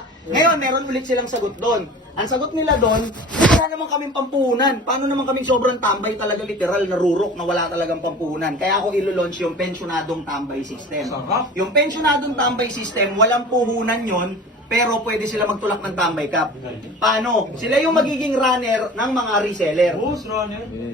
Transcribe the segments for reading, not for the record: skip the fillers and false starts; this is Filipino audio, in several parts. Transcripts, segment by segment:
Ngayon, meron ulit silang sagot doon. Ang sagot nila doon, wala naman kaming pampuhunan. Paano naman kaming sobrang tambay talaga literal na rurok na wala talagang pampuhunan? Kaya ako ilo-launch yung pensyonadong tambay system. Yung pensyonadong tambay system, walang puhunan yon, pero pwede sila magtulak ng tambay cap. Paano? Sila yung magiging runner ng mga reseller.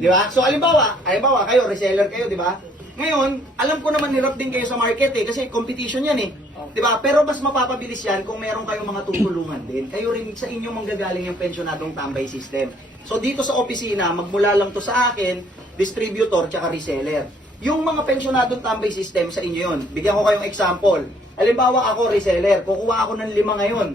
Di ba? So, alimbawa, kayo, reseller kayo, di ba? Ngayon, alam ko naman nirap din kayo sa market kasi competition yan eh. Diba? Pero mas mapapabilis yan kung meron kayong mga tutulungan din. Kayo rin sa inyo manggagaling yung pensyonadong tambay system. So dito sa opisina, magmula lang to sa akin, distributor tsaka reseller. Yung mga pensyonadong tambay system sa inyo yun. Bigyan ko kayong example. Halimbawa ako reseller, kukuha ako ng 5 ngayon.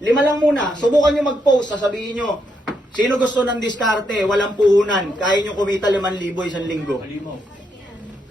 5 lang muna. Subukan nyo mag-post, sasabihin nyo, sino gusto ng diskarte, walang puhunan, kaya nyo kumita 5,000 isang linggo.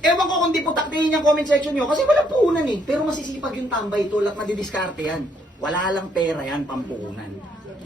Ewan ko kung di po taktihin yung comment section nyo kasi walang puhunan eh. Pero masisipag yung tambay, tulak na didiskarte yan. Wala lang pera yan, pampuhunan.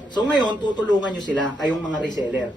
So ngayon, tutulungan nyo sila, kayong mga reseller.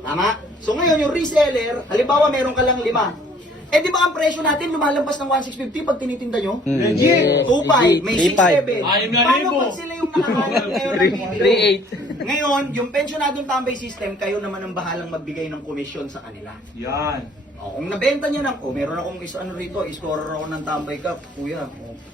Tama? So ngayon, yung reseller, halimbawa meron ka lang 5. Eh di ba ang presyo natin lumalampas ng 1,650 pag tinitinda nyo? Legit! 2,500, may 6,700. Paano pag sila yung nakahanap ngayon ng bibili? 3,800. Ngayon, yung pensyonadong tambay system, kayo naman ang bahalang magbigay ng komisyon sa kanila. Yan. Kung nabenta niya ng, meron akong scorer ako ng tambay cup, kuya,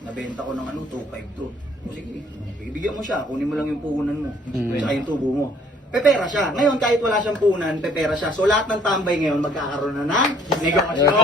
nabenta ko ng 252. Sige, bibigyan mo siya, kunin mo lang yung puhunan mo, saka yung tubo mo. Pepera siya. Ngayon, kahit wala siyang puhunan, pepera siya. So, lahat ng tambay ngayon, magkakaroon na ng negosyo. So,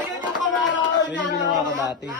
yun yung pangarap ko Yun yung ginawa ko dati. na.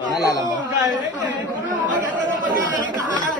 Naalala mo? Magkakaroon ng pagkakakitaan.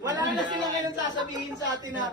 Wala na sila ngayon sasabihin sa atin na,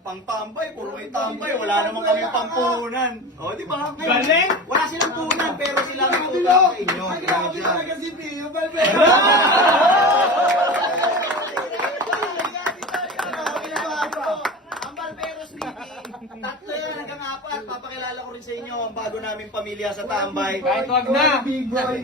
pang-tambay, puro kayo tambay, wala naman kami pampuhunan. O, di ba? Galing! Wala silang puhunan, pero sila ang tutulong sa inyo. Grabe talaga si Pio Valverde. Ang Valveros TV, 3 yan hanggang 4. Papakilala ko rin sa inyo ang bago naming pamilya sa tambay. Kahit wag na.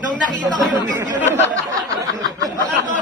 Nung nakita ko yung video nito,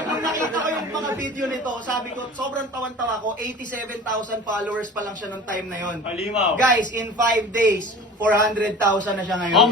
nung nakita ko yung mga video nito, sabi ko, sobrang tawan-tawa ko, 87,000 followers pa lang siya ng time na yon. Halimaw. Guys, in 5 days, 400,000 na siya ngayon. Oh,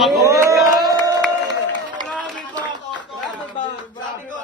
Sabi ko,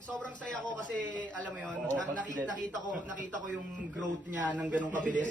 sobrang saya ko kasi, alam mo yun, nakita ko yung growth niya ng ganung kabilis.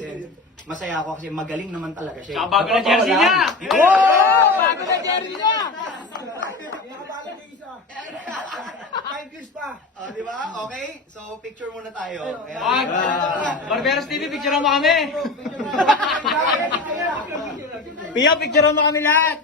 Masaya ako kasi magaling naman talaga siya. Saka bago na jersey niya. Bago na jersey niya! 5 years pa. O, di ba? Okay? So, picture muna tayo. Wag. Barberos TV, picture mo kami. Pia, picture mo kami lahat.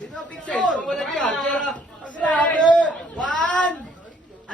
Dito, picture. One.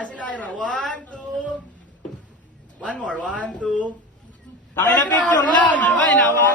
Sila Ira. 1, 2. One more. 1, 2. Tangina picture lang. Ay, nawa.